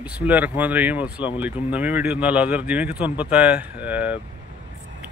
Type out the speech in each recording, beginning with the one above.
बिस्मिल्लाहिर्रहमानिर्रहीम अस्सलाम वालेकुम। नवी वीडियो नाल हाज़र। जिवें कि तुहानूं पता है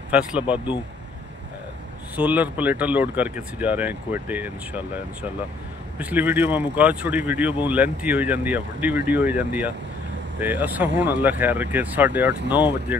फैसलाबादों सोलर प्लेटर लोड करके असीं जा रहे हैं क्वेटे इंशाअल्लाह। पिछली वीडियो में मुका छोड़ी, वीडियो बहुत लेंथी हो जाती है, वड्डी वीडियो हो जाती है। तो असां हुण अल्लाह खैर रखे 8:30-9 बजे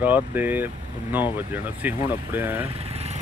रात के 9 बजे असीं हुण अपने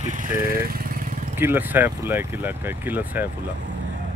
इत्थे किला सैफुल्ला एक इलाका है, किला सैफुल्ला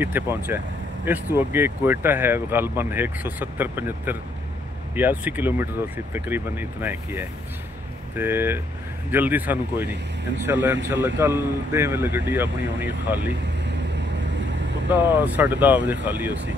इत्थे पहुँचे। इस तो अगे क्वेटा है गालबन 170-75 या 80 किलोमीटर असी तकरीबन इतना है कि है। तो जल्दी सानू कोई नहीं, इंशाअल्लाह कल दे वेले गड्डी अपनी होनी खाली, 10-10:30 बजे खाली उसी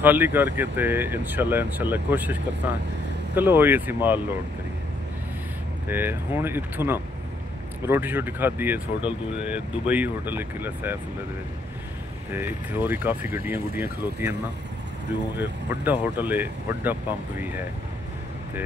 खाली करके तो इंशाअल्लाह कोशिश करता कलो होई असी माल लोड करिए। तो हुण इत्थों ना रोटी शोटी खाधी इस होटल तो, दुबई होटल है किला सैफुल्ला दे। तो इत्थे होर काफ़ी गड्डियां गुड्डियां खलोतियां ना, जो बड़ा होटल है, बड़ा पंप भी है। तो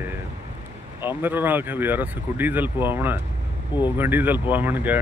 आमिर होरें आख्या भी यार असें को डीजल पवाना है, वो अगन डीजल पवावन गए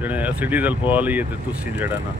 जने असीं डीजल पवा लीए तो तुसीं जेड़ा ना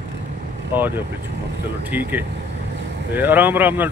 आ जाओ पिछू। मैं चलो ठीक है। तो आराम नाल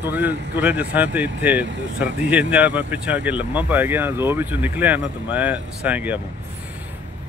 टुरे जसां तो इत्थे सर्दी इंजा मैं पिछा अगे लम्मा पै गया, जो बिचों निकलिया ना तो मैं सह गया मूँ।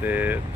तो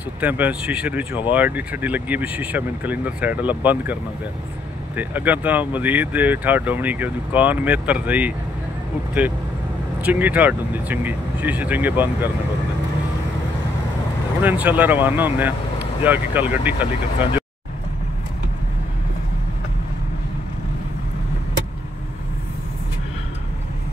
सुत्ते पे शीशे हवा एडी ठंडी लगी भी शीशा मैंने कलिंदर साइड वाला बंद करना पाया। तो अगर तो मजीद ठाड होनी कि कान मेहतर सही उत्थे चंगी ठाड होंगी, चंगी शीशे चंगे बंद करने पड़ते। हुण इंशाअल्लाह रवाना होने जाके कल गड्डी खाली करता।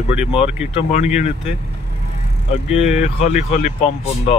बड़ी मार्केट बन गई इतने, अगे खाली पंप होंदा,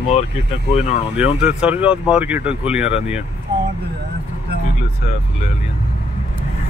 मार्केट कोई ना आती। हम तो सारी रात मार्केट खुलियां रहिंदियां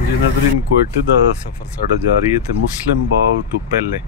जी। नज़रीन क्वेटे का सफ़र साड़ा जारी है। तो मुस्लिम बाग तो पहले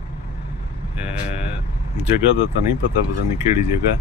जगह का तो नहीं पता नहीं केड़ी जगह है,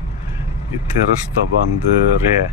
इत्थे रस्ता बंद रहा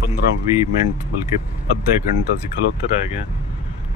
15-20 मिनट, बल्कि अद्धा घंटा असीं खलोते रह गए।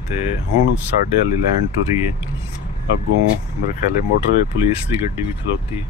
तो हुण साडे वाली लैन टुरी है, अगों मेरे ख्याल मोटरवे पुलिस की गड्डी भी खलोती है।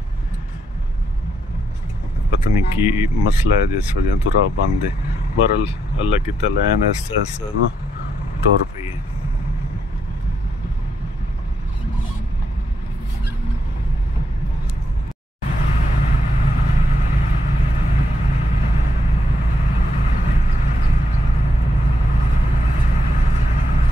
पता नहीं की मसला है जिस वजह तो राह बंद है। बहरहाल अल्लाह की लैन ऐसा ना तौर पर है।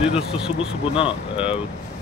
जी दोस्तों, सुबह ना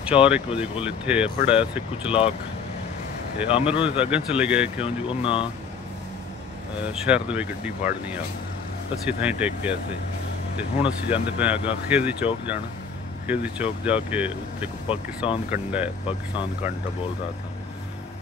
4-1 बजे को इतने पढ़ाया से कुछ लाख आमिर होर अगन चले गए क्यों जी उन्हें शहर के गड्डी फाड़नी आ, असी थाई टेक गए थे। तो हुण असी जाते पे अगर खेजी चौक जाना, खेजी चौक जाके उत्थे पाकिस्तान कंडा है, पाकिस्तान कंडा बोल रहा था,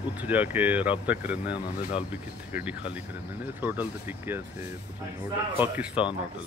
उत्थे जाके रबता करेंगे उन्होंने नाल भी कितने गड्डी खाली करेंगे। इस होटल से टिके से hotel Pakistan hotel,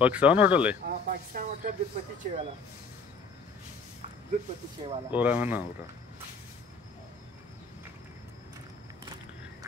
Pakistan hotel है और ना हो रहा।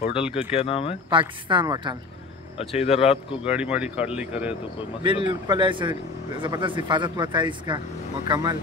होटल का क्या नाम है? पाकिस्तान होटल। अच्छा, इधर रात को गाड़ी माड़ी खाड़ ली करे तो कोई मसला? बिल्कुल ऐसे जबरदस्त हिफाजत होता है इसका मुकम्मल,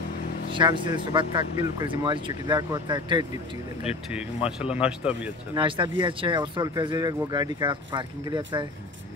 शाम से सुबह तक बिल्कुल जिम्मेवारी चौकीदार को होता है, टेट डिप्टी देता है। जी ठीक, माशाल्लाह। नाश्ता भी अच्छा है और 100 रुपये वो गाड़ी का पार्किंग के लिए आता है।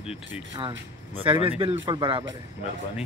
जी ठीक, हाँ, सर्विस बिल्कुल बराबर है। मेहरबानी।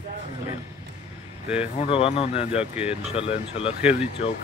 तो हुण रवाना होने जाके इंशाल्लाह खेजी चौक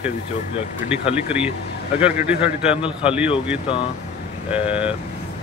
जाके गड्डी खाली करिए। अगर गड्डी साडी टाइम नाल खाली होगी तो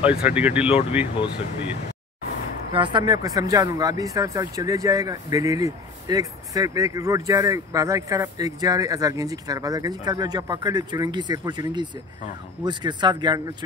अज साडी गड्डी लोड भी हो सकती है। रास्ता मैं आपको समझा दूंगा। अभी इस तरफ से चले जाएगा बेलीली, एक रोड जा रहे बाजार की तरफ, एक जा रहे अजहरगंजी की तरफ। अजहरगंजी की तरफ जो पकड़ ले चुरंगी से, एयरपोर्ट चुरंगी से, उसके साथ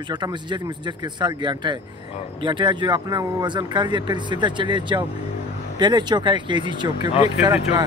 छोटा मस्जिद के साथ ज्ञानटा है। ज्ञानटा जो अपना वो वजन कर दिया, फिर सीधा चले जाओ। पहले चौक है खेजी चौक के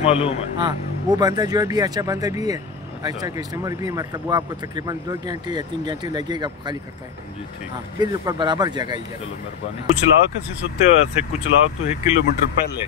मालूम है। हाँ, वो बंदा जो है भी अच्छा बंदा भी है, अच्छा कस्टमर भी, मतलब वो आपको तकरीबन 2 घंटे या 3 घंटे लगेगा, आपको खाली करता है। जी ठीक, हाँ, बिल्कुल बराबर जगह ही। चलो मेहरबानी। कुछ लाख से सुते हुए से, कुछ लाख तो 1 किलोमीटर पहले,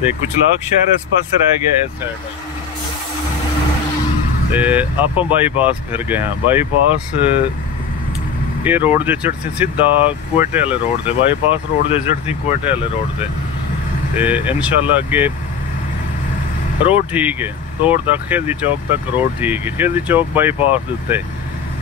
तो कुछ लाख शहर इस पास रह गया इस साइड। तो आप बाईपास फिर गए हैं। बाईपास ये रोड जे चढ़ती सीधा क्वेटे वाले रोड से, बाईपास रोड जे चढ़ती क्वेटे वाले रोड से। तो इंशाल्लाह अगे रोड ठीक है, तोड़ तक खेजी चौक तक रोड ठीक है। खेजी चौक बाईपास उत्ते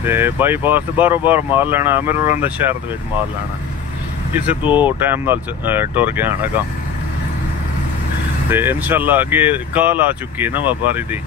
ਤੇ ਬਾਈਪਾਸ ਤੇ ਬਾਹਰੋਂ ਬਾਹਰ ਮਾਲ ਲੈਣਾ ਅਮੀਰ ਹੋਰਾਂ ਦਾ ਸ਼ਹਿਰ ਦੇ ਵਿੱਚ ਮਾਲ ਲੈਣਾ ਇਸੇ ਤੋਂ ਟਾਈਮ ਨਾਲ ਟੁਰ ਗਿਆ ਹੈਗਾ ਤੇ ਇਨਸ਼ਾਅੱਲਾ ਅੱਗੇ ਕਾਲ आ चुकी है ना व्यापारी दी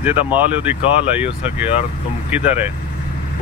जिहदा माल है उसकी कॉल आई हो सके यार तुम किधर है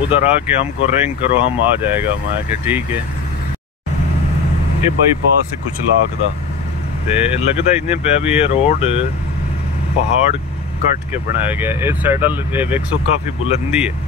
उधर आके हमको रिंग करो हम आ जाएगा मैं कि ठीक है ये बाईपास है कुछ लाख दा ते लगदा इन्ने पे भी ये रोड पहाड़ कट के बनाया गया इस साइड वेख सो काफ़ी बुलंदी है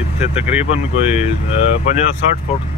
इत्थे तकरीबन कोई 50-60 फुट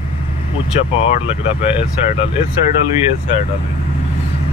उच्चा पहाड़ लगता पे इस साइड भी इस साइड भी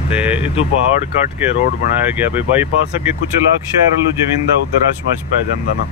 ते इतों पहाड़ कट के रोड बनाया गया भाई बाईपास अगे कुछ इलाक शहर लो जविंदा उधर रश मश पै जांदा ना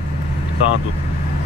तां तो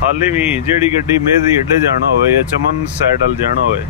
हाले भी जेड़ी गड्डी मेज़ी अड्डे जाना होवे या चमन साइड वाल जाना होवे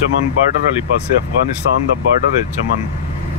चमन बार्डर वाली पासे अफगानिस्तान दा बार्डर है चमन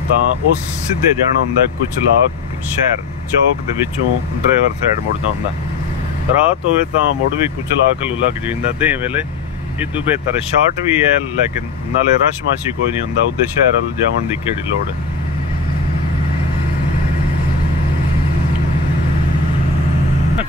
तां उस सीधे जाना हुंदा कुछ इलाक शहर चौक दे विचों ड्राइवर साइड मुड़दा हुंदा रात होवे तां मुड़ भी कुछ इलाक लू लग जांदा दे वेले इदू बेहतर शार्ट भी है लेकिन नाले रश माशी कोई नहीं हुंदा उधर शहर वाल जावन दी केड़ी लोड़ है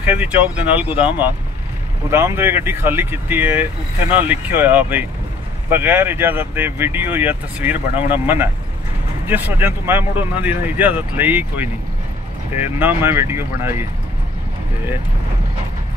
खेदी चौक दे नाल गोदाम दे गड्डी खाली कीती है उत्थे ना लिखिया होया भाई बगैर इजाजत दे वीडियो या तस्वीर बनाना मना है जिस वजह तो मैं मुड़ उन्हां दी इजाजत लई कोई नहीं ते ना मैं वीडियो बनाई ते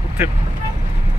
उत्थे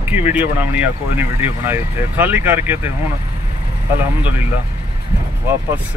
की वीडियो बनानी है कोई नहीं वीडियो बनाई उत्थे खाली करके ते हुण अलहमदुलिल्लाह वापस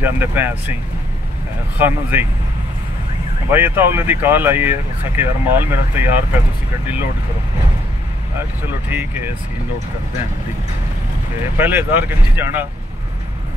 जांदे पे असीं खाना जई भाई इतना दी कॉल आई है सके यार माल मेरा तैयार पे तुसीं गड्डी लोड करो चलो ठीक है असीं लोड करते हैं गड्डी ते पहले हज़ारगंज जाना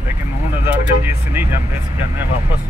लेकिन हुण हज़ारगंज असीं नहीं जाते असीं जाने वापस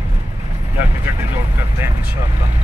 जाके गड्डी लोड करते हैं इंशाअल्लाह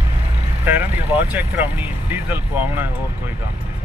टायरां दी हवा चेक करावनी है डीजल पवाना है और कोई काम नहीं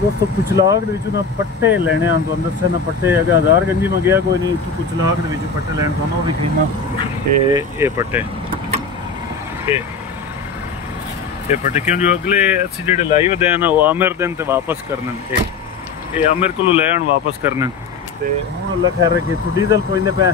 दोस्तों कुछ लाख ना पट्टे लेने आन तो अंदर से ना पट्टे अगर हज़ारगंजी में गया कोई नहीं तो कुछ लाख पट्टे लेने तो ना भी खरीदना ये पट्टे ये पट्टे क्यों जो अगले असं जो लाइव दे ना वो आमिर दिन ते वापस करने ये आमिर को ले आन वापस करने ते हुण अल्लाह खैर रखे तो डीजल पोइंदे पे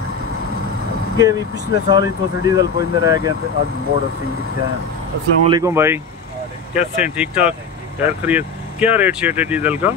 अगे भी पिछले साल ही तो डीजल पोइंदे रह गए थे अज मोड़ असीं इत्थे आए अस्सलाम वालेकुम भाई कैसे हैं ठीक ठाक खैर खैरियत क्या रेट शेट है डीजल का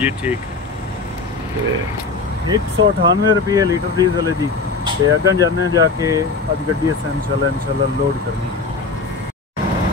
जी ठीक है 198 रुपये लीटर डीजल है जी ते अगर जाने जाके अज गड्डी इंशाल्लाह लोड करनी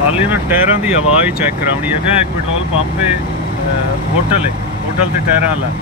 हाली ना टायरां दी हवा ही चेक करावनी है एक पेट्रोल पंप है होटल ते टायरां वाला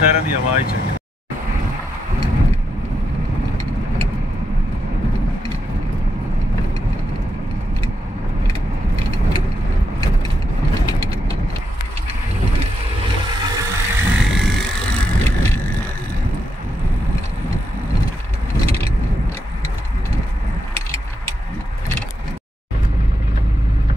टायरां दी हवा ही चेक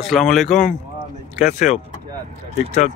अस्सलाम वालेकुम कैसे हो ठीक ठाक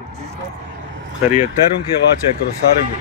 खैरियत टायरों की आवाज़ चेक करो सारे में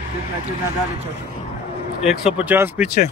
150 पीछे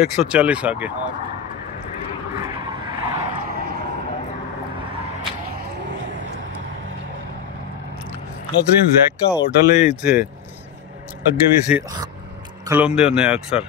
140 आगे नाज़रीन ज़ैका होटल है इत्थे अगे भी असीं खलोंदे होंदे अक्सर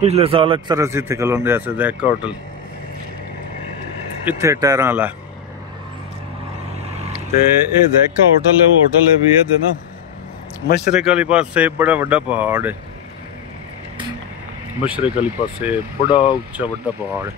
पिछले साल अक्सर असीं इत्थे खलोंदे ऐसे ज़ैका होटल इत्थे टायरां वाला ते ये ज़ैका होटल है वो होटल है भी ये ना मशरक वाली पासे बड़ा वड्डा पहाड़ है मशरक वाली पासे बड़ा उच्चा वड्डा पहाड़ है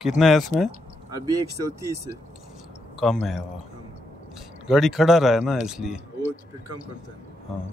कितना है इसमें अभी 130 है कम है वाह गाड़ी खड़ा रहा है ना इसलिए वो फिर कम करता है हाँ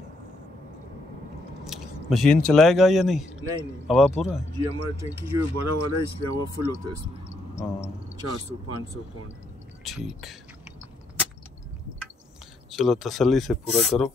मशीन चलाएगा या नहीं नहीं हवा पूरा है जी हमारा टंकी जो बड़ा वाला है इसलिए हवा फुल होता है इसमें हाँ 400-500 पाउंड ठीक चलो तसल्ली से पूरा करो।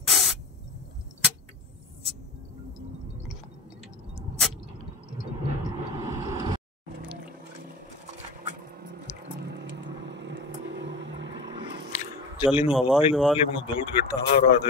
चल इन हवा ही लवा ली, मैं दौड़ के टार रात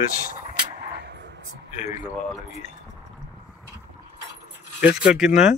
ये भी लवा लगी। इसका कितना है?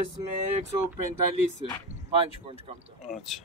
इसमें 145 है, 5 पॉइंट कम था। अच्छा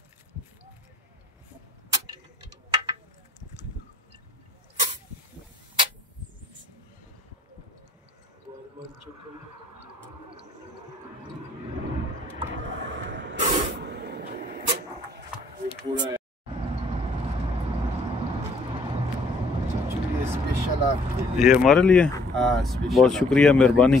स्पेशल आपके ये हमारे लिए। हाँ, स्पेशल। बहुत शुक्रिया, मेहरबानी।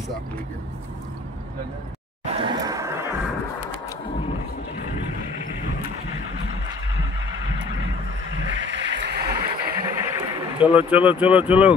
चलो चलो चलो चलो,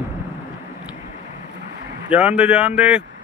जान दे जान दे।